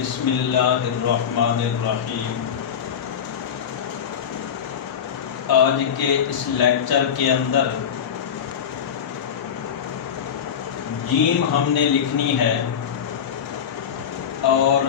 بسم اللہ الرحمن الرحیم۔ آج کے اس لیکچر کے اندر جیم ہم نے لکھنی ہے، اور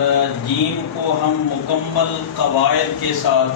جیم کو ہم مکمل قواعد کے ساتھ،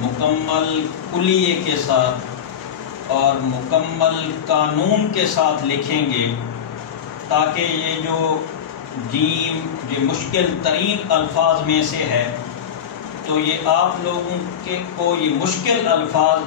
مکمل کلیے کے ساتھ اور مکمل قانون کے ساتھ لکھیں گے، تاکہ یہ جو جیم یہ مشکل ترین الفاظ میں سے ہے، تو یہ آپ لوگوں کو یہ مشکل الفاظ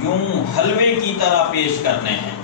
یوں حلوے کی طرح پیش کرنے ہیں،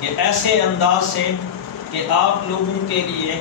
کہ ایسے انداز سے کہ آپ لوگوں کے لیے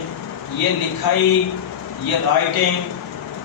یہ لکھائی، یہ رائٹنگ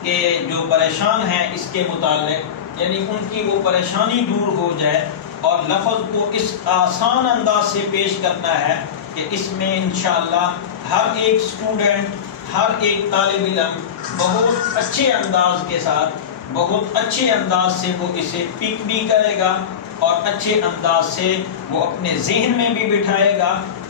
کے جو پریشان ہیں اس کے متعلق، یعنی ان کی وہ پریشانی دور ہو جائے، اور لفظ کو اس آسان انداز سے پیش کرنا ہے کہ اس میں انشاءاللہ ہر ایک اسٹوڈنٹ، ہر ایک طالب علم بہت اچھے انداز کے ساتھ، بہت اچھے انداز سے وہ اسے پک بھی کرے گا، اور اچھے انداز سے وہ اپنے ذہن میں بھی بٹھائے گا،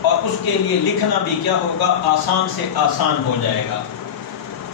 اور اس کے لیے لکھنا بھی کیا ہوگا، آسان سے آسان ہو جائے گا۔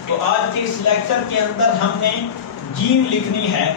تو آج کے اس لیکچر کے اندر ہم نے جیم لکھنی ہے،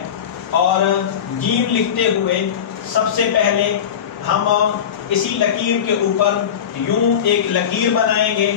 اور جیم لکھتے ہوئے سب سے پہلے ہم اسی لکیر کے اوپر یوں ایک لکیر بنائیں گے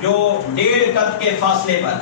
جو 1.5 قد کے فاصلے پر،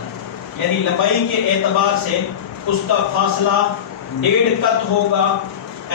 یعنی لمبائی کے اعتبار سے اس کا فاصلہ 1.5 قد ہوگا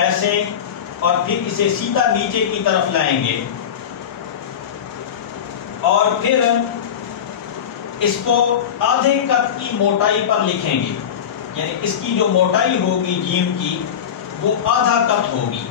ایسے، اور پھر اسے سیدھا نیچے کی طرف لائیں گے، اور پھر اس کو آدھے قد کی موٹائی پر لکھیں گے، یعنی اس کی جو موٹائی ہوگی جیم کی وہ آدھا قد ہوگی،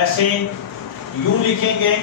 ایسے یوں لکھیں گے،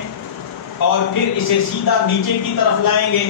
اور پھر اسے سیدھا نیچے کی طرف لائیں گے۔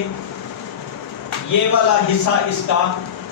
یہ والا حصہ اس کا،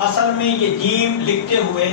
اصل میں یہ جیم لکھتے ہوئے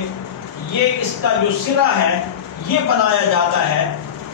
یہ اس کا جو سرا ہے یہ بنایا جاتا ہے،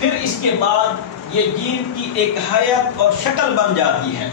پھر اس کے بعد یہ جیم کی ایک حیت اور شکل بن جاتی ہے۔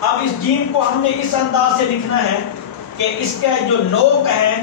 اب اس جیم کو ہم نے اس انداز سے لکھنا ہے کہ اس کا جو نوک ہے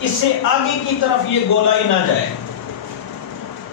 اس سے آگے کی طرف یہ گولائی نہ جائے۔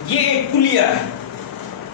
یہ ایک کلیہ ہے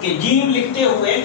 کہ جیم لکھتے ہوئے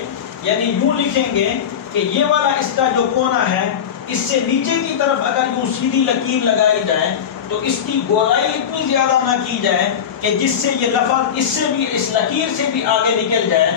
یعنی یوں لکھیں گے کہ یہ والا اس کا جو کونا ہے اس سے نیچے کی طرف اگر یوں سیدھی لکیر لگائی جائے تو اس کی گولائی اتنی زیادہ نہ کی جائے کہ جس سے یہ لفظ اس سے بھی، اس لکیر سے بھی آگے نکل جائے،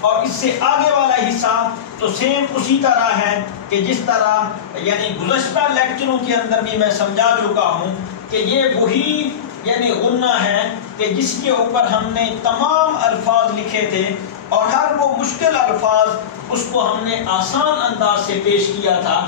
اور اس سے آگے والا حصہ تو سیم اسی طرح ہے کہ جس طرح یعنی گزشتہ لیکچروں کے اندر بھی میں سمجھا چکا ہوں کہ یہ وہی یعنی غنہ ہے کہ جس کے اوپر ہم نے تمام الفاظ لکھے تھے، اور ہر وہ مشکل الفاظ اس کو ہم نے آسان انداز سے پیش کیا تھا۔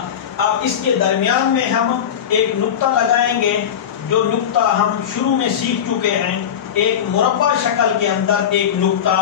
اب اس کے درمیان میں ہم ایک نقطہ لگائیں گے، جو نقطہ ہم شروع میں سیکھ چکے ہیں، ایک مربع شکل کے اندر ایک نقطہ،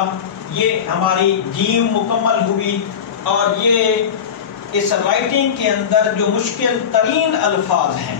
یہ ہماری جیم مکمل ہوئی۔ اور یہ اس رائٹنگ کے اندر جو مشکل ترین الفاظ ہیں،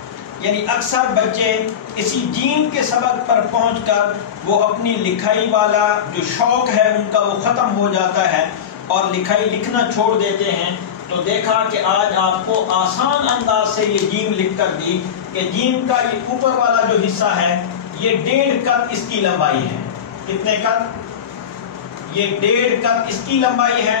یعنی اکثر بچے اسی جیم کے سبق پر پہنچ کر وہ اپنی لکھائی والا جو شوق ہے ان کا وہ ختم ہو جاتا ہے، اور لکھائی لکھنا چھوڑ دیتے ہیں۔ تو دیکھا کہ آج آپ کو آسان انداز سے یہ جیم لکھ کر دی کہ جیم کا یہ اوپر والا جو حصہ ہے یہ 1.5 قد اس کی لمبائی ہے۔ کتنے قد؟ یہ 1.5 قد اس کی لمبائی ہے،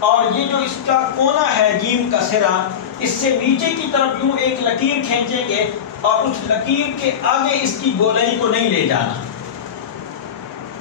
اور یہ جو اس کا کونا ہے جیم کا سرا، اس سے نیچے کی طرف یوں ایک لکیر کھینچیں گے، اور اس لکیر کے آگے اس کی گولائی کو نہیں لے جانا۔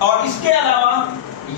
اور اس کے علاوہ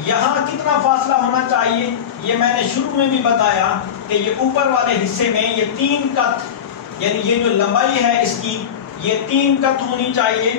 یہاں کتنا فاصلہ ہونا چاہیے یہ میں نے شروع میں بھی بتایا کہ یہ اوپر والے حصے میں یہ 3 قد، یعنی یہ جو لمبائی ہے اس کی یہ 3 قد ہونی چاہیے،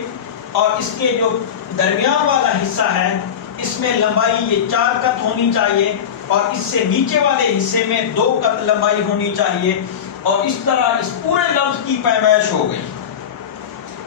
اور اس کے جو درمیان والا حصہ ہے اس میں لمبائی یہ 4 قد ہونی چاہیے، اور اس سے نیچے والے حصے میں 2 قد لمبائی ہونی چاہیے، اور اس طرح اس پورے لفظ کی پیمائش ہو گئی۔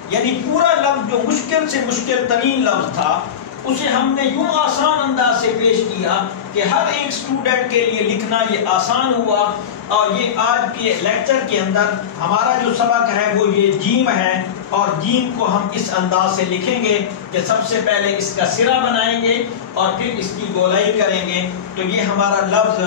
یعنی پورا لفظ جو مشکل سے مشکل ترین لفظ تھا اسے ہم نے یوں آسان انداز سے پیش کیا کہ ہر ایک اسٹوڈنٹ کے لیے لکھنا یہ آسان ہوا۔ اور یہ آج کے لیکچر کے اندر ہمارا جو سبق ہے وہ یہ جیم ہے، اور جیم کو ہم اس انداز سے لکھیں گے کہ سب سے پہلے اس کا سرا بنائیں گے اور پھر اس کی گولائی کریں گے۔ تو یہ ہمارا لفظ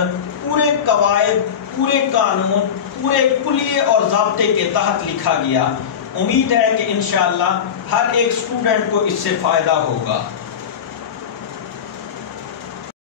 پورے قواعد، پورے قانون، پورے کلیے اور ضابطے کے تحت لکھا گیا۔ امید ہے کہ انشاءاللہ ہر ایک اسٹوڈنٹ کو اس سے فائدہ ہوگا۔